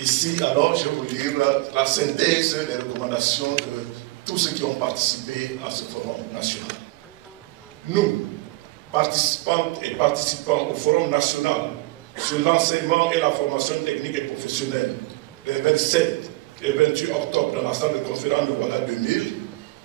Ici, alors, je vais vous lire la synthèse des recommandations de tous ceux qui ont participé à ce forum national. Nous, participantes et participants au forum national sur l'enseignement et la formation technique et professionnelle les 27 et 28 octobre dans la salle de conférence de Ouaga 2000,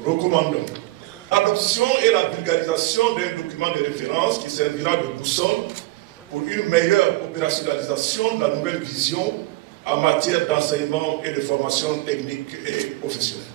recommandons l'adoption et la vulgarisation d'un document de référence qui servira de boussole pour une meilleure opérationnalisation de la nouvelle vision en matière d'enseignement et de formation technique et professionnelle.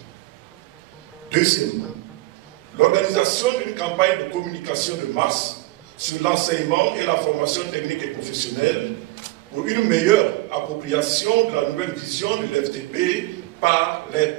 Deuxièmement, l'organisation d'une campagne de communication de masse sur l'enseignement et la formation technique et professionnelle pour une meilleure appropriation de la nouvelle vision de l'FTP par les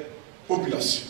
populations.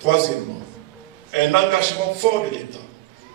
Troisièmement, un engagement fort de l'État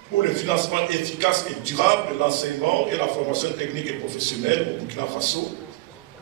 pour le financement efficace et durable de l'enseignement et la formation technique et professionnelle au Burkina Faso,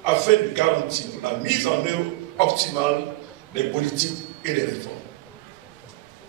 afin de garantir la mise en œuvre optimale des politiques et des réformes.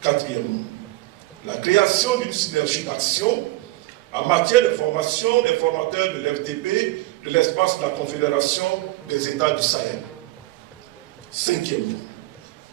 Quatrièmement, la création d'une synergie d'action en matière de formation des formateurs de l'FTP de l'espace de la Confédération des États du Sahel. Cinquièmement,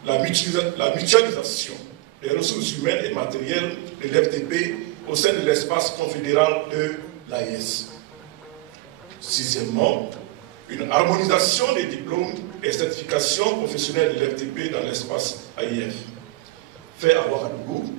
la mutualisation des ressources humaines et matérielles de l'FTP au sein de l'espace confédéral de l'AES. Sixièmement, une harmonisation des diplômes et certifications professionnelles de l'FTP dans l'espace AIF. Fait à Ouagadougou,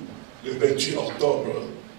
le 28 octobre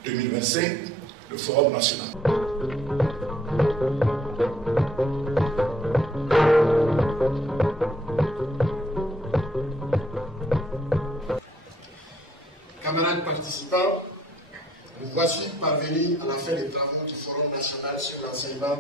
2025, le Forum national. Camarades participants, nous voici parvenus à la fin des travaux du Forum national sur l'enseignement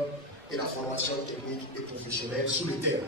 et la formation technique et professionnelle sous le terme.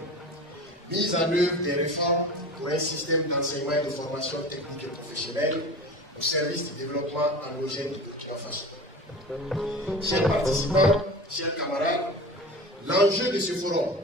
Mise en œuvre des réformes pour un système d'enseignement et de formation technique et professionnelle au service du développement endogène du Burkina Faso. Chers participants, chers camarades, l'enjeu de ce forum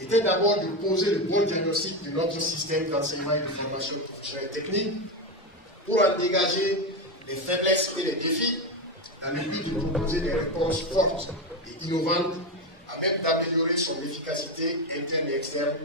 était d'abord de poser le bon diagnostic de notre système d'enseignement et de formation professionnelle technique pour en dégager les faiblesses et les défis dans le but de proposer des réponses fortes et innovantes à même d'améliorer son efficacité interne et externe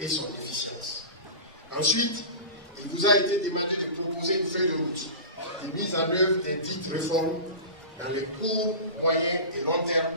et son efficience. Ensuite, il vous a été demandé de proposer une feuille de route de mise en œuvre des dites réformes dans le court, moyen et long terme,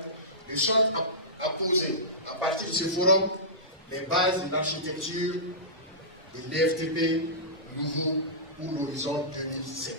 de sorte à poser, à partir de ce forum, les bases de l'architecture de l'EFTP nouveau pour l'horizon 2050.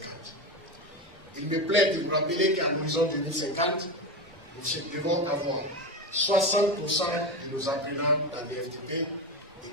Il me plaît de vous rappeler qu'à l'horizon 2050, nous devons avoir 60% de nos apprenants dans l'EFTP et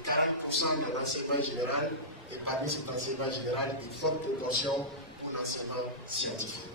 40% dans l'enseignement général, et parmi cet enseignement général, une forte proportion pour l'enseignement scientifique.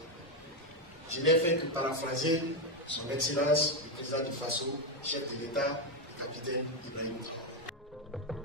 Je n'ai fait que paraphraser son Excellence, le président du FASO, chef de l'État, le capitaine Ibrahim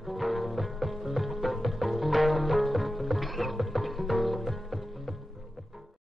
Traoré.